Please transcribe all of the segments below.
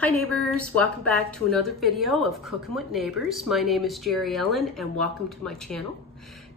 Hi neighbors, welcome back to another video of Cooking with Neighbors. My name is Jerri-ellen and welcome to my channel.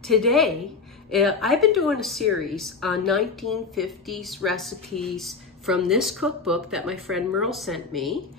Today, I've been doing a series on 1950s recipes from this cookbook that my friend Merle sent me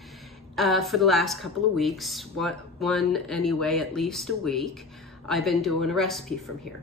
for the last couple of weeks, one anyway, at least a week. I've been doing a recipe from here.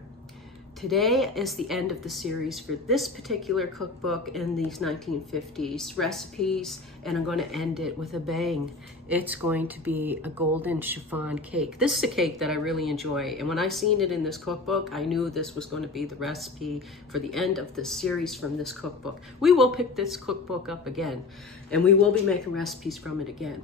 Today is the end of the series for this particular cookbook and these 1950s recipes, and I'm going to end it with a bang. It's going to be a golden chiffon cake. This is a cake that I really enjoy, and when I seen it in this cookbook, I knew this was going to be the recipe for the end of the series from this cookbook. We will pick this cookbook up again, and we will be making recipes from it again.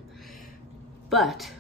But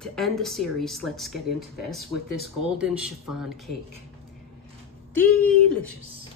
to end the series, let's get into this with this golden chiffon cake. Delicious.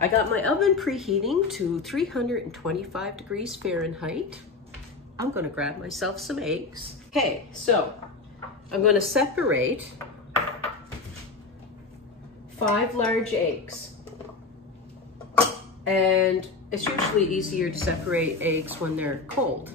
I got my oven preheating to 325 degrees Fahrenheit. I'm gonna grab myself some eggs. Okay, so I'm gonna separate 5 large eggs. And it's usually easier to separate eggs when they're cold.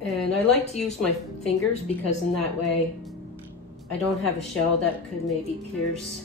And I like to use my fingers because in that way I don't have a shell that could maybe pierce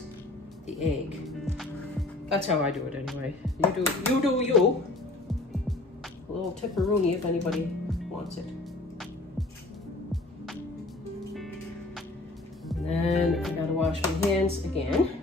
the egg. That's how I do it anyway. You do you. A little tipperoonie if anybody wants it. And then I gotta wash my hands again.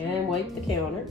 And wipe the counter.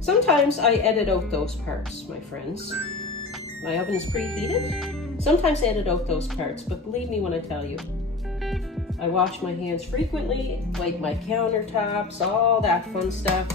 Sometimes I edit out those parts, my friends. My oven is preheated. Sometimes I edit out those parts, but believe me when I tell you, I wash my hands frequently, wipe my countertops, all that fun stuff.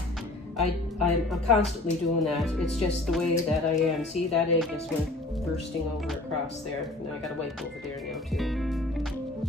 I'm constantly doing that. It's just the way that I am. See, that egg just went bursting over across there. Now I gotta wipe over there now too.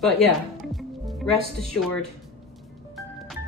But yeah, rest assured,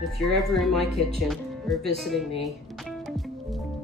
if you're ever in my kitchen or visiting me,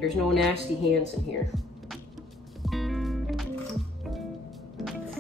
there's no nasty hands in here.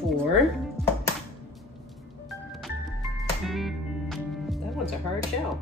4. That one's a hard shell.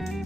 I'm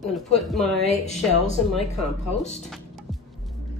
gonna put my shells in my compost.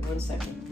1 second.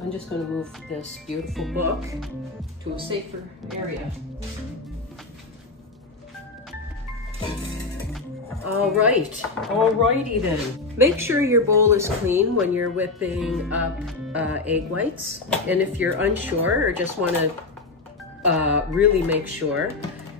I'm just going to move this beautiful book to a safer area. Alrighty then. Make sure your bowl is clean when you're whipping up egg whites. And if you're unsure or just want to really make sure,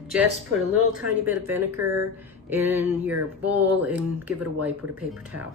just put a little tiny bit of vinegar in your bowl and give it a wipe with a paper towel.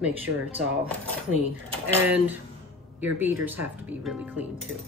Make sure it's all clean. And your beaters have to be really clean too.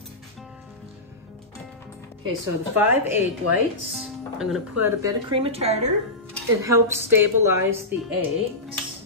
Okay, so the 5 egg whites, I'm gonna put a bit of cream of tartar. It helps stabilize the eggs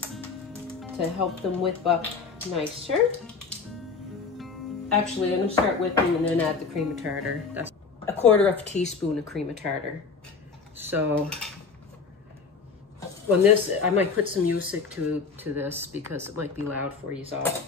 to help them whip up nicer. Actually, I'm gonna start whipping and then add the cream of tartar. That's 1/4 teaspoon of cream of tartar. So when this, I might put some music to this because it might be loud for you all.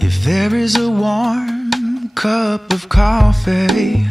If there is a warm cup of coffee,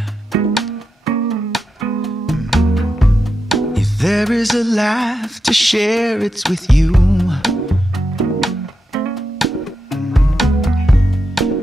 if there is a laugh to share, it's with you.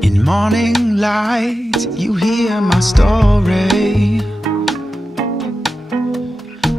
In morning light, you hear my story.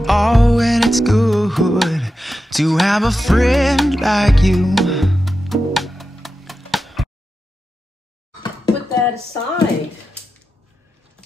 Oh, and it's good to have a friend like you. Put that aside.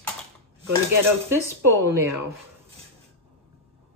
I'm going to get out this bowl now.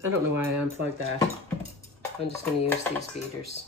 I don't know why I unplugged that. I'm just going to use these beaters.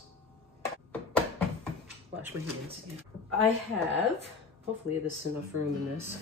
Wash my hands again. I have, hopefully there's enough room in this,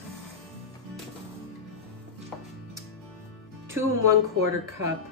2 1/4 cup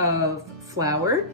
of flour,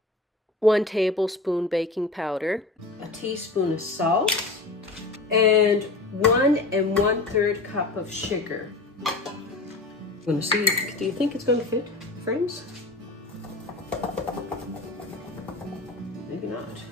1 tablespoon baking powder, a teaspoon of salt, and 1 1/3 cup of sugar. I'm gonna see, do you think it's gonna fit, friends? Maybe not.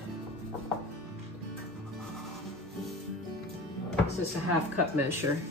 This is a 1/2 cup measure.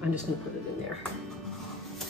I'm just gonna put it in there.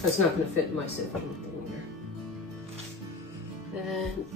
It's not gonna fit in my siphon here. And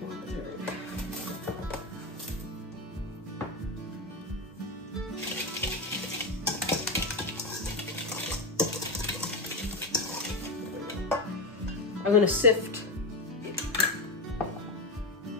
1/3. I'm gonna sift.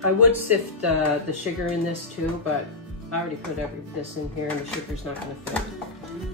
I would sift the sugar in this too, but I already put this in here and the sugar's not gonna fit.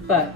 But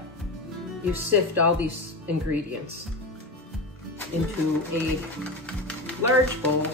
you sift all these ingredients into a large bowl.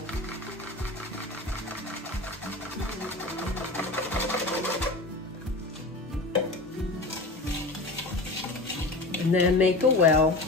And then make a well.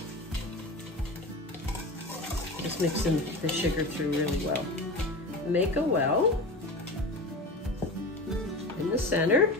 Just mix the sugar through really well. Make a well in the center.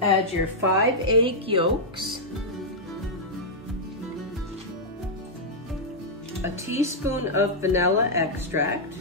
Add your 5 egg yolks, a teaspoon of vanilla extract,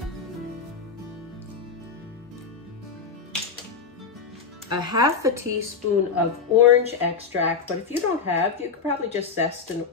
a 1/2 teaspoon of orange extract, but if you don't have, you could probably just zest an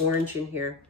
orange in here.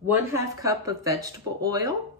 One 1/2 cup of vegetable oil,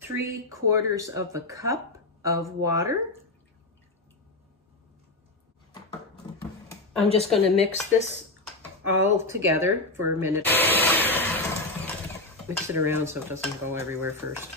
3/4 of a cup of water. I'm just going to mix this all together for a minute. Mix it around so it doesn't go everywhere first.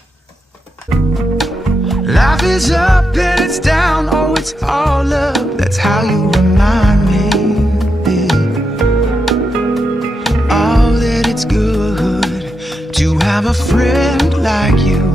Life is up and it's down, oh it's all up, that's how you remind me. Oh, that it's good to have a friend like you.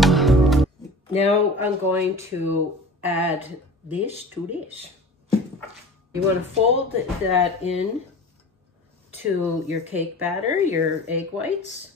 Now I'm going to add this to this. You want to fold that in to your cake batter, your egg whites.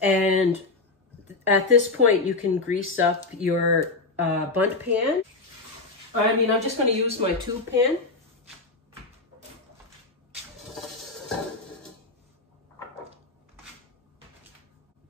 And at this point, you can grease up your Bundt pan. I'm just going to use my tube pan.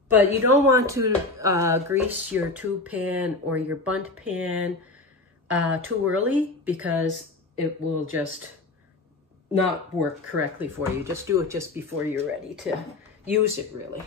But you don't want to grease your tube pan or your Bundt pan too early, because it will just not work correctly for you. Just do it just before you're ready to use it, really.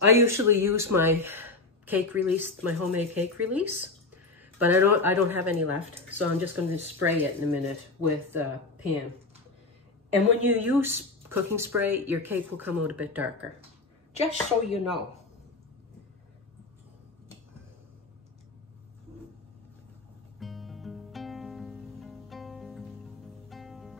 I usually use my cake release, my homemade cake release, but I don't have any left, so I'm just going to spray it in a minute with pan. And when you use cooking spray, your cake will come out a bit darker. Just so you know.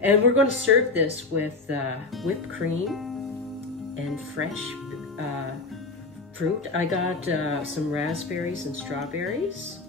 And we're going to serve this with whipped cream and fresh fruit. I got some raspberries and strawberries.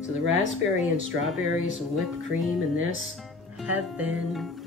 So the raspberry and strawberries and whipped cream and this have been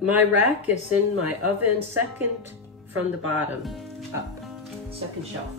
my rack is in my oven, second from the bottom up, second shelf.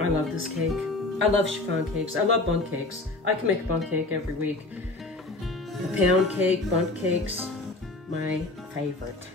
I love this cake. I love chiffon cakes. I love Bundt cakes. I can make a Bundt cake every week. A pound cake, Bundt cakes, my favorite.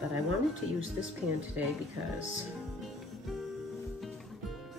But I wanted to use this pan today because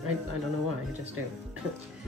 I don't know why, I just do.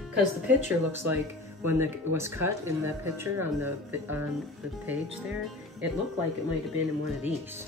Because the picture looks like when it was cut in that picture on the page there, it looked like it might have been in one of these.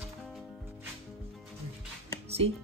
See?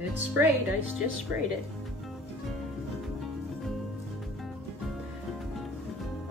It's sprayed, I just sprayed it.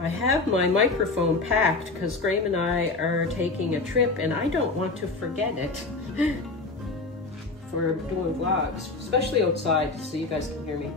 I have my microphone packed because Graham and I are taking a trip and I don't want to forget it for doing vlogs, especially outside so you guys can hear me.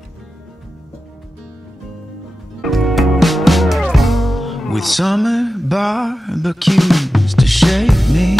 With summer barbecues to shake me,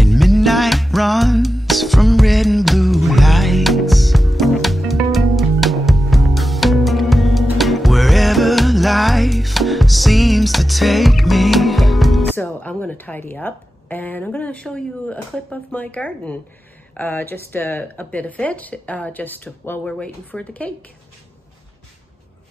and midnight runs from red and blue lights, wherever life seems to take me. So I'm gonna tidy up and I'm gonna show you a clip of my garden, just a bit of it, just while we're waiting for the cake.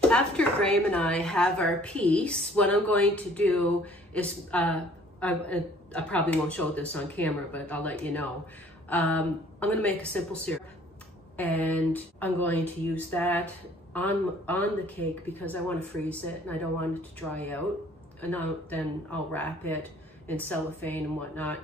After Graham and I have our piece, what I'm going to do is, I probably won't show this on camera, but I'll let you know. I'm gonna make a simple syrup and I'm going to use that on the cake because I want to freeze it and I don't want it to dry out. And then I'll wrap it in cellophane and whatnot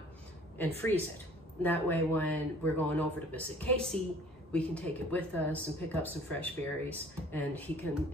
and freeze it. And that way when we're going over to visit Casey, we can take it with us and pick up some fresh berries, and he can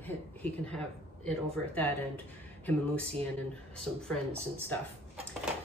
have it over at that end, him and Lucian and some friends and stuff.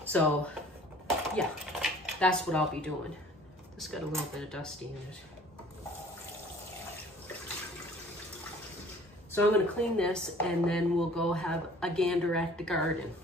So yeah, that's what I'll be doing. It's got a little bit of dusty in it. So I'm gonna clean this and then we'll go have a gander at the garden.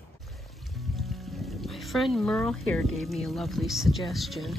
My friend Merle here gave me a lovely suggestion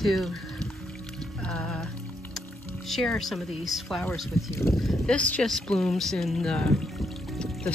to share some of these flowers with you. This just blooms in the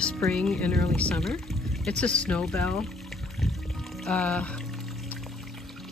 spring and early summer. It's a snowbell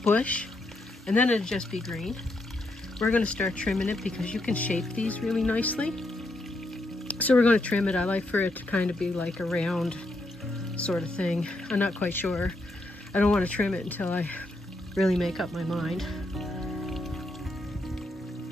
bush, and then it'll just be green. We're going to start trimming it because you can shape these really nicely. So we're going to trim it. I like for it to kind of be like a round sort of thing. I'm not quite sure. I don't want to trim it until I really make up my mind.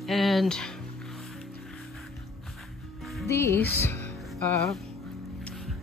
And these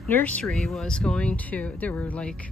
nursery was going to, there were like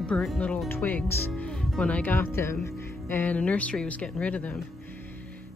burnt little twigs when I got them, and a nursery was getting rid of them.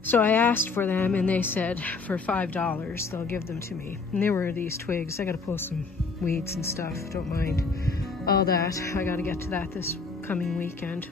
So I asked for them and they said for $5 they'll give them to me. And there were these twigs. I got to pull some weeds and stuff, don't mind all that. I got to get to that this coming weekend.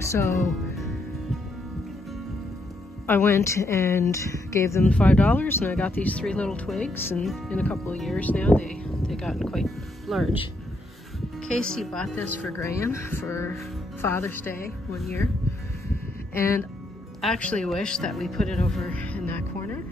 So I went and gave them $5 and I got these 3 little twigs, and in a couple of years now they gotten quite large. Casey bought this for Graham for Father's Day one year, and I actually wish that we put it over in that corner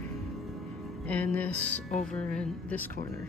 and this over in this corner.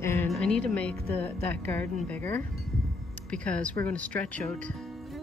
And I need to make that garden bigger because we're going to stretch out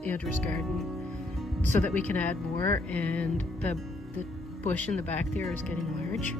Andrew's garden so that we can add more, and the bush in the back there is getting large.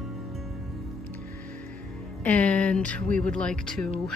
And we would like to,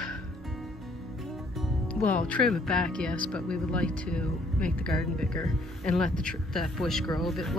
well, trim it back, yes, but we would like to make the garden bigger and let that bush grow a bit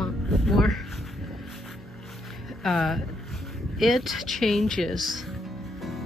more. It changes.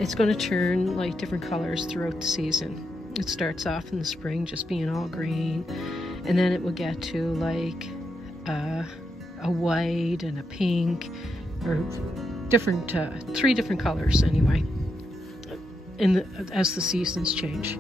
It's going to turn like different colors throughout the season. It starts off in the spring just being all green, and then it will get to like a white and a pink, or different 3 different colors anyway, as the seasons change.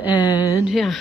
And yeah,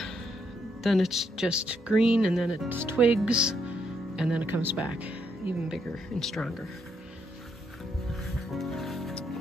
then it's just green, and then it's twigs, and then it comes back even bigger and stronger.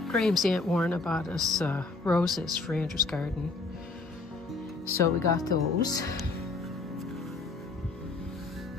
Graham's Aunt Warren bought us roses for Andrew's garden, so we got those.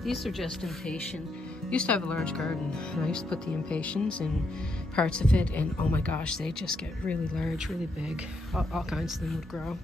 These are just impatient. I used to have a large garden, and I used to put the impatiens in parts of it, and oh my gosh, they just get really large, really big. All kinds of them would grow.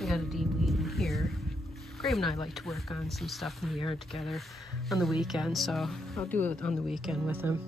I got a de-weed in here. Graham and I like to work on some stuff in the yard together on the weekend, so I'll do it on the weekend with him.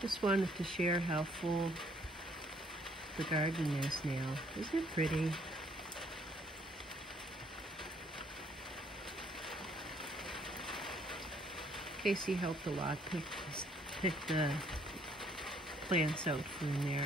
Just wanted to share how full the garden is now. Isn't it pretty? Casey helped a lot, pick the plants out from there.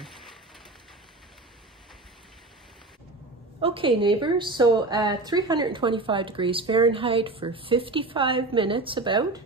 Okay, neighbors, so at 325 degrees Fahrenheit for 55 minutes about.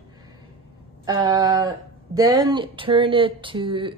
Then turn it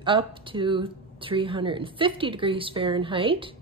up to 350 degrees Fahrenheit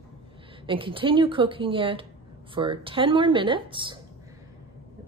and continue cooking it for 10 more minutes.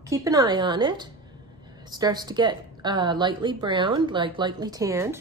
Keep an eye on it. It starts to get lightly browned, like lightly tanned.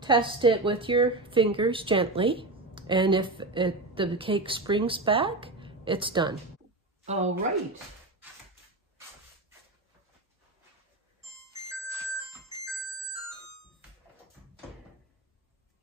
Test it with your fingers gently, and if the cake springs back, it's done. All right.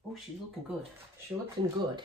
Oh, she's looking good. She's looking good.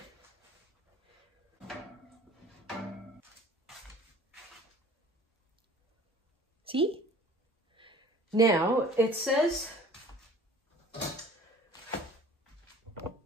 See? Now, it says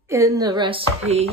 in the recipe,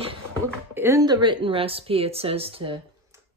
in the written recipe, it says to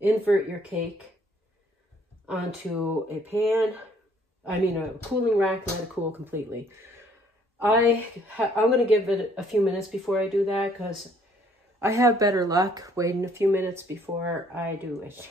invert your cake onto a pan, a cooling rack, let it cool completely. I'm going to give it a few minutes before I do that because I have better luck waiting a few minutes before I do it.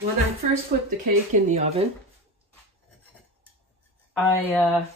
When I first put the cake in the oven, I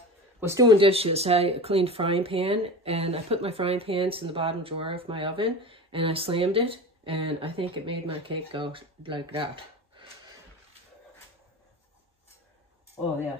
was doing dishes. I cleaned a frying pan and I put my frying pans in the bottom drawer of my oven and I slammed it, and I think it made my cake go like that. Oh yeah,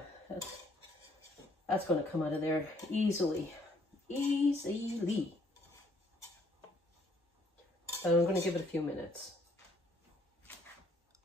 that's going to come out of there easily. Easily. But I'm going to give it a few minutes.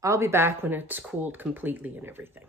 I'll be back when it's cooled completely and everything.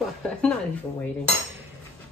I'm not even waiting.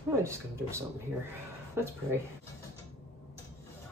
I'm just going to do something here. Let's pray.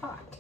Hot.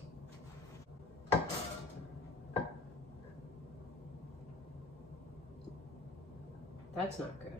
That's not good.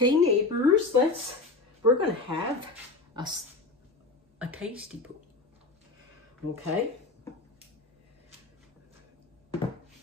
Okay, neighbors, we're gonna have a tasty bowl. Okay.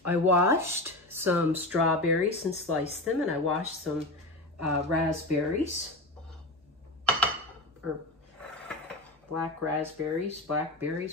I washed some strawberries and sliced them, and I washed some raspberries, or blackberries,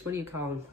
what do you call them?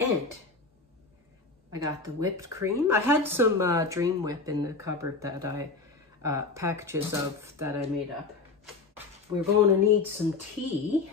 And I got the whipped cream. I had some Dream Whip in the cupboard that packages of that I made up. We're going to need some tea.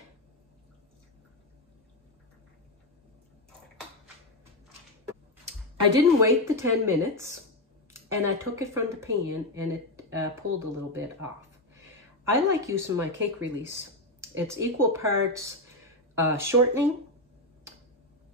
I didn't wait the 10 minutes, and I took it from the pan and it pulled a little bit off. I like using my cake release. It's equal parts shortening,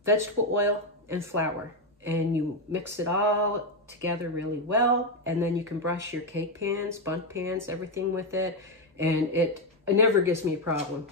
vegetable oil, and flour. And you mix it all together really well, and then you can brush your cake pans, Bundt pans, everything with it, and it never gives me a problem.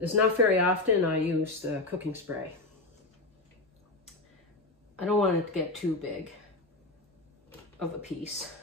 It's not very often I use the cooking spray. I don't want it to get too big of a piece.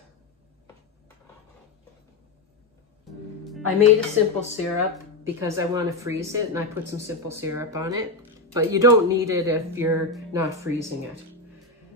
I made a simple syrup because I want to freeze it, and I put some simple syrup on it, but you don't need it if you're not freezing it.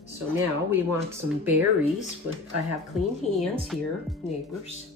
So now we want some berries. I have clean hands here, neighbors.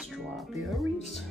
Strawberries.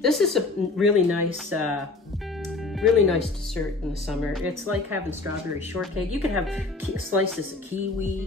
This is a really nice dessert in the summer. It's like having strawberry shortcake. You can have slices of kiwi,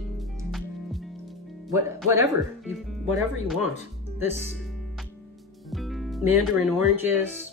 whatever you want. This mandarin oranges.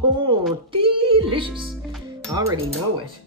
Oh, delicious. I already know it.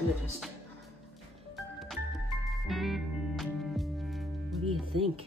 Let me just... What do you think?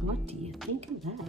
What do you think of that?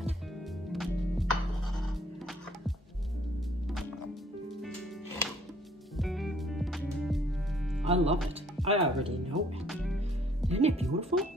I love it. I already know it. Isn't it beautiful?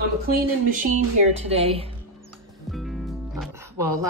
I'm a cleaning machine here today. Well,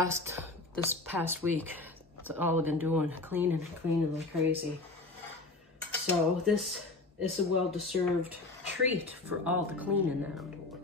this past week, that's all I've been doing, cleaning like crazy. So this is a well-deserved treat for all the cleaning that I'm doing.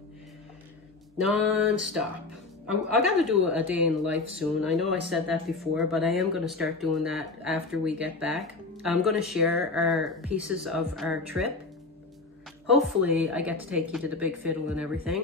Non-stop. I got to do a day in the life soon. I know I said that before, but I am going to start doing that after we get back. I'm going to share our pieces of our trip. Hopefully, I get to take you to the Big Fiddle and everything.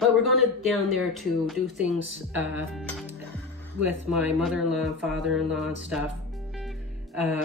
But we're going down there to do things with my mother-in-law and father-in-law and stuff.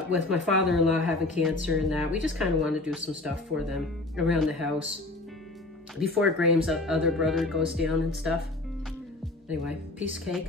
With my father-in-law having cancer and that, we just kind of want to do some stuff for them around the house before Graham's other brother goes down and stuff. Anyway, piece of cake.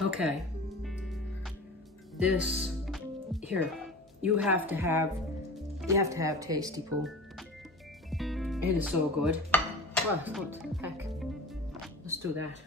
Okay, this here, you have to have Tasty Poo. It is so good. What the heck? Let's do that.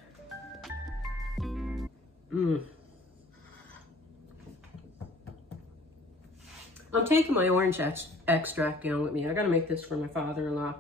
I'm taking my orange extract down with me. I gotta make this for my father-in-law.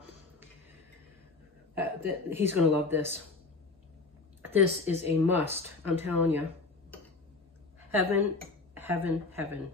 He's gonna love this. This is a must, I'm telling you. Heaven, heaven, heaven.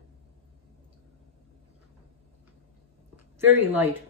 Very light,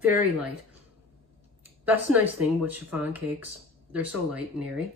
very light. That's the nice thing with chiffon cakes. They're so light and airy.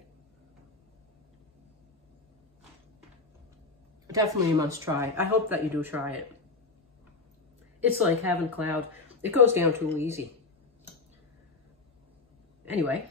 Definitely a must try. I hope that you do try it. It's like having a cloud. It goes down too easy. Anyway.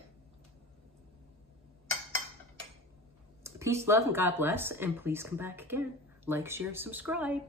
Peace, love, and God bless. And please come back again. Like, share, subscribe.